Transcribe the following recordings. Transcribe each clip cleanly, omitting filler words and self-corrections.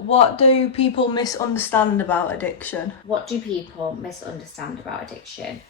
What do people misunderstand about addiction? What do people misunderstand about addiction?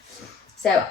So,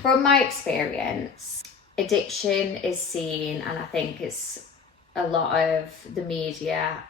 from my experience, addiction is seen, and I think it's a lot of the media,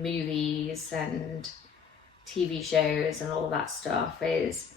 movies and TV shows and all that stuff, is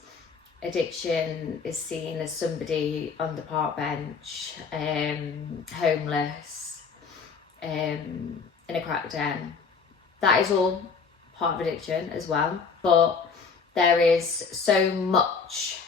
addiction is seen as somebody on the park bench, homeless, in a crack den. That is all part of addiction as well, but there is so much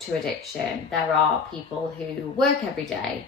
to addiction. There are people who work every day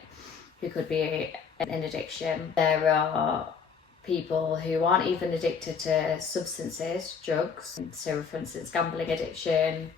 who could be in addiction. There are people who aren't even addicted to substances, drugs. So for instance, gambling addiction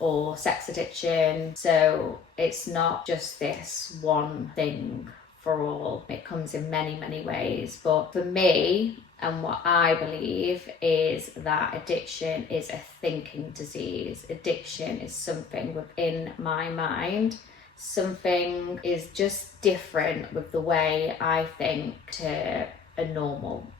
or sex addiction. So it's not just this one thing for all. It comes in many, many ways. But for me, and what I believe, is that addiction is a thinking disease. Addiction is something within my mind. Something is just different with the way I think to a normal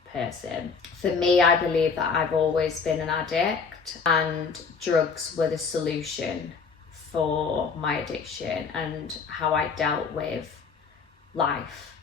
person. For me, I believe that I've always been an addict, and drugs were the solution for my addiction and how I dealt with life.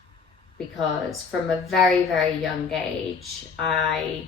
Because from a very, very young age, I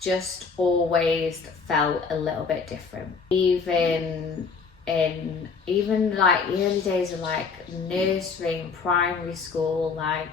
just always felt a little bit different. Even like the early days of like nursery and primary school, like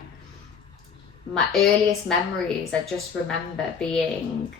my earliest memories, I just remember being,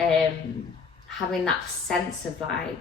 having that sense of like,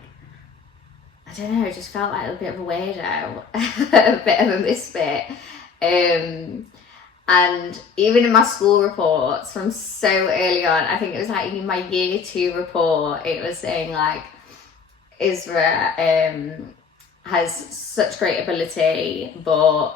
I don't know, I just felt like a bit of a weirdo, a bit of a misfit. And even in my school reports from so early on, I think it was like in my year 2 report, it was saying like, Isra has such great ability, but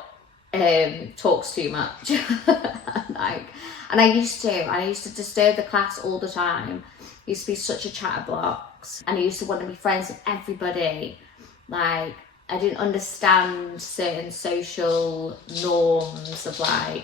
talks too much. And I used to disturb the class all the time. I used to be such a chatterbox, and I used to want to be friends with everybody. Like, I didn't understand certain social norms of like,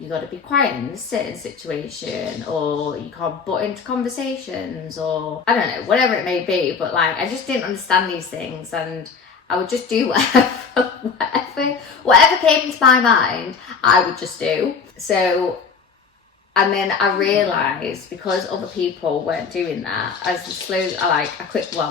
you got to be quiet in this certain situation, or you can't butt into conversations, or I don't know, whatever it may be. But like, I just didn't understand these things, and I would just do whatever came into my mind, I would just do. So, and then I realised, because other people weren't doing that, I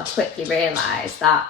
quickly realised that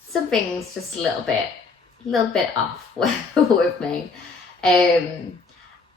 something's just a little bit off with me.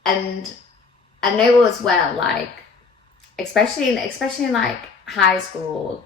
And I know as well, like, especially in like high school,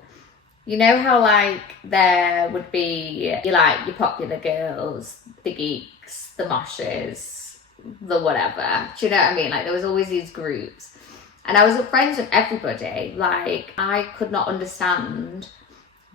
you know how like there would be your popular girls, the geeks, the moshes, the whatever. Do you know what I mean? Like, there was always these groups, and I was friends with everybody. Like, I could not understand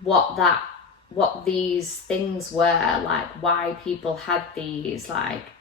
what these things were, like why people had these like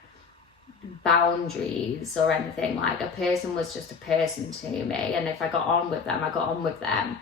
boundaries or anything. Like, a person was just a person to me, and if I got on with them, I got on with them.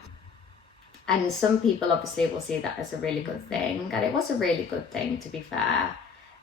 And some people obviously will see that as a really good thing, and it was a really good thing, to be fair.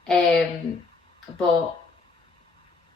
But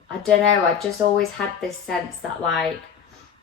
I don't know, I just always had this sense that like,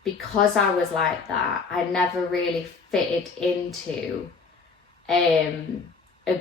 because I was like that, I never really fitted into a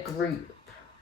group.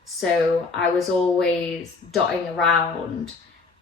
So I was always dotting around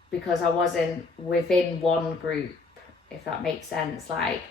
because I wasn't within one group, if that makes sense. Like,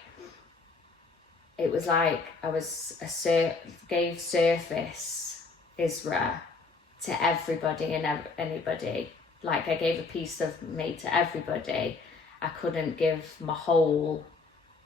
it was like I was gave surface Isra to everybody and anybody. Like, I gave a piece of me to everybody. I couldn't give my whole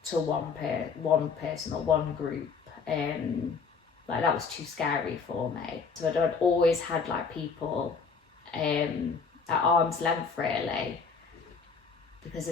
to one person or one group. Like, that was too scary for me. So I'd always had like people at arm's length, really, because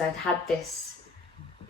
I'd had this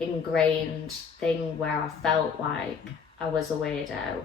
ingrained thing where I felt like I was a weirdo,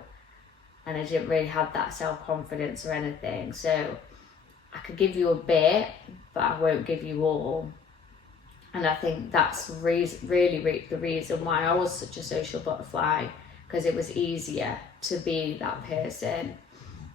and I didn't really have that self-confidence or anything. So I could give you a bit, but I won't give you all. And I think that's really the reason why I was such a social butterfly, because it was easier to be that person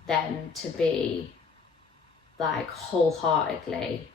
than to be like wholeheartedly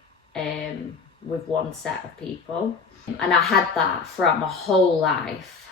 with one set of people. And I had that throughout my whole life.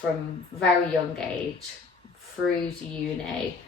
From very young age through to uni,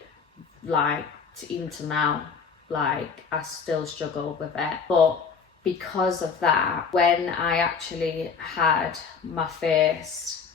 like even to now, like I still struggle with it. But because of that, when I actually had my first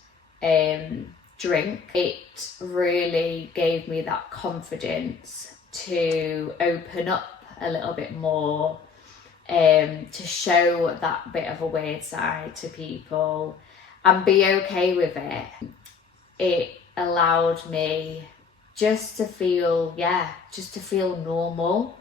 drink, it really gave me that confidence to open up a little bit more, to show that bit of a weird side to people and be okay with it. It allowed me just to feel normal.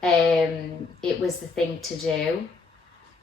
It was the thing to do.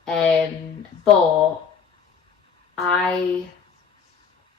But I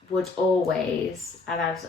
would always, and I've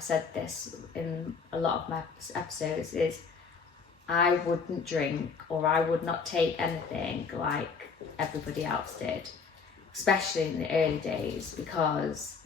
said this in a lot of my episodes, is I wouldn't drink or I would not take anything like everybody else did, especially in the early days, because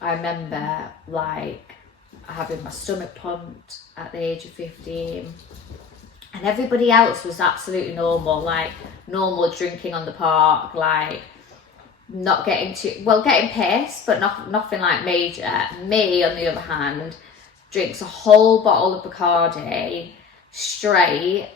I remember like having my stomach pumped at the age of 15, and everybody else was absolutely normal, like normal drinking on the park, like not getting getting pissed, but nothing like major. Me, on the other hand, drinks a whole bottle of Bacardi straight,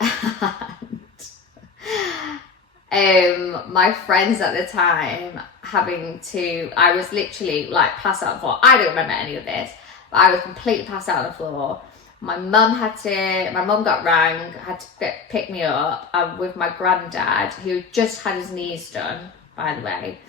and my friends at the time I was literally like passed out on the floor. I don't remember any of this, but I was completely passed out on the floor. My mum got rang, had to pick me up with my granddad, who just had his knees done, by the way.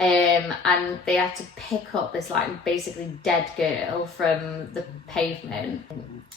And they had to pick up this like basically dead girl from the pavement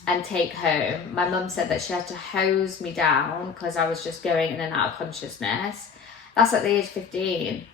and take home. My mum said that she had to hose me down because I was just going in and out of consciousness. That's at the age of 15.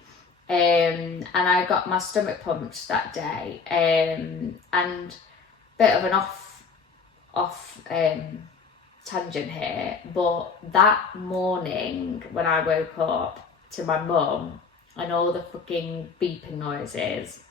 And I got my stomach pumped that day. And bit of an off tangent here, but that morning when I woke up to my mum and all the fucking beeping noises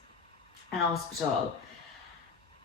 in hospital,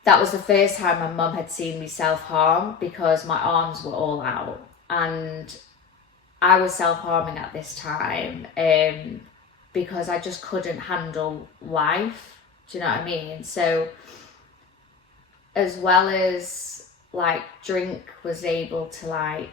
that was the first time my mum had seen me self-harm, because my arms were all out and I was self-harming at this time, because I just couldn't handle life. Do you know what I mean? So as well as like drink was able to like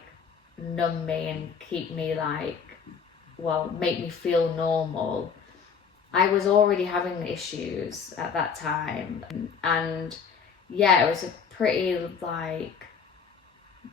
numb me and keep me make me feel normal, I was already having issues at that time. And yeah, it was a pretty like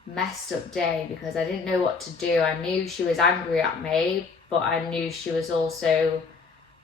messed up day because I didn't know what to do. I knew she was angry at me, but I knew she was also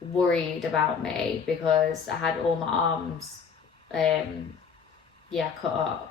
worried about me because I had all my arms cut up.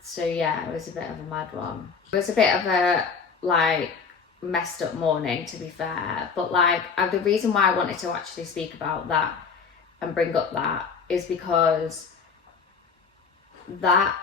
So yeah, it was a bit of a mad one. It was a bit of a like messed up morning, to be fair, but like the reason why I wanted to actually speak about that and bring up that is because that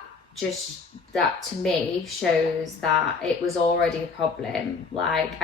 to me shows that it was already a problem. Like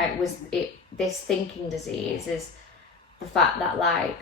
this thinking disease is the fact that like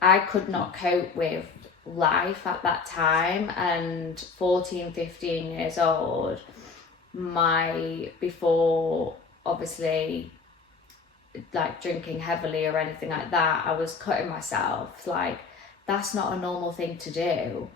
I could not cope with life at that time, and 14, 15 years old, before obviously like drinking heavily or anything like that, I was cutting myself. Like that's not a normal thing to do.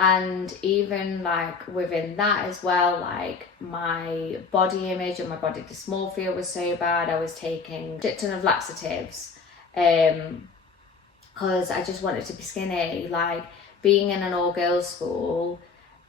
And even like within that as well, like my body image and my body dysmorphia was so bad. I was taking a ton of laxatives because I just wanted to be skinny. Like being in an all-girls school,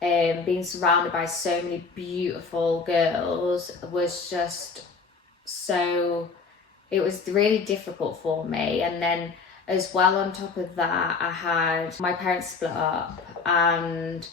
being surrounded by so many beautiful girls was just it was really difficult for me. And then as well, on top of that, I had my parents split up and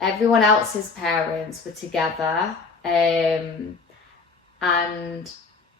everyone else's parents were together, and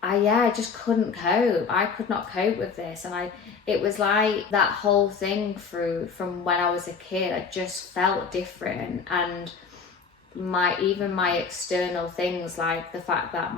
I just couldn't cope. I could not cope with this, and it was like that whole thing from when I was a kid. I just felt different, and my external things, like the fact that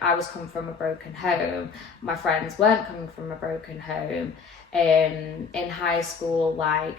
I was coming from a broken home, my friends weren't coming from a broken home. In high school, like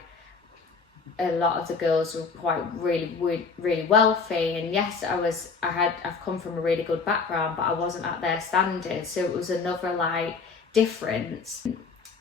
a lot of the girls were quite really wealthy, and yes, I've come from a really good background, but I wasn't at their standards, so it was another like difference.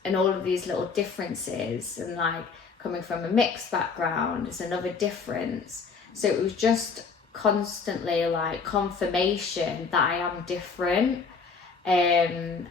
And all of these little differences, and like coming from a mixed background is another difference. So it was just constantly like confirmation that I am different.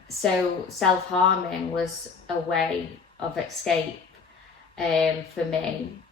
So self-harming was a way of escape for me.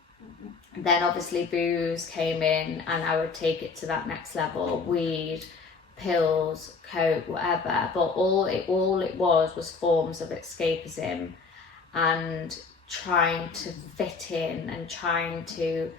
Then obviously booze came in, and I would take it to that next level. Weed, pills, coke, whatever. But all it was forms of escapism, and trying to fit in and trying to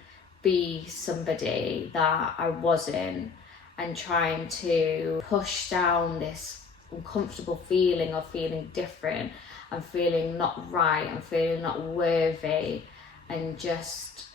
be somebody that I wasn't, and trying to push down this uncomfortable feeling of feeling different and feeling not right and feeling not worthy, and just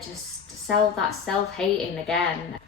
just self-hating again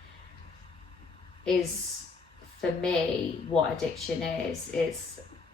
is for me what addiction is.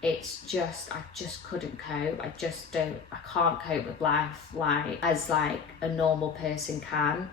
It's just, I just couldn't cope. I can't cope with life like a normal person can.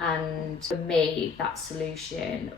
And for me, that solution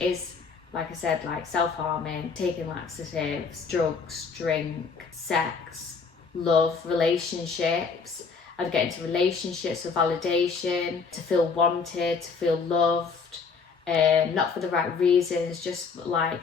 is, like I said, like self-harming, taking laxatives, drugs, drink, sex, love, relationships. I'd get into relationships for validation, to feel wanted, to feel loved, not for the right reasons, just like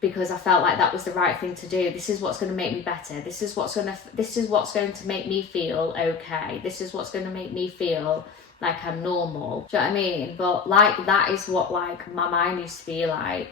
because I felt like that was the right thing to do. This is what's going to make me better. This is what's going to make me feel okay. This is what's going to make me feel like I'm normal. Do you know what I mean? But like that is what like my mind used to be like.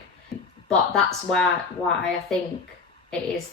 But that's why I think it's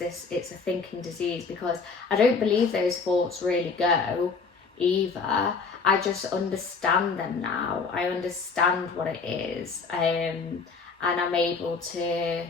a thinking disease, because I don't believe those thoughts really go either. I just understand them now. I understand what it is, and I'm able to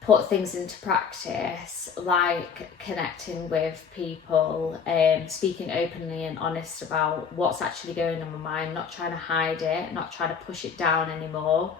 put things into practice, like connecting with people, speaking openly and honest about what's actually going on in my mind, not trying to hide it, not trying to push it down anymore,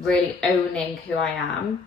really owning who I am,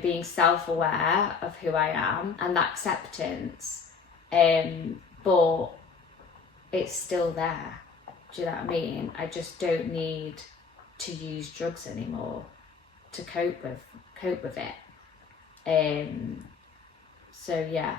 being self-aware of who I am, and that acceptance, but it's still there. Do you know what I mean? I just don't need to use drugs anymore to cope with it. So yeah,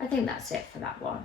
I think that's it for that one.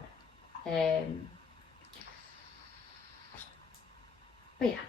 But yeah.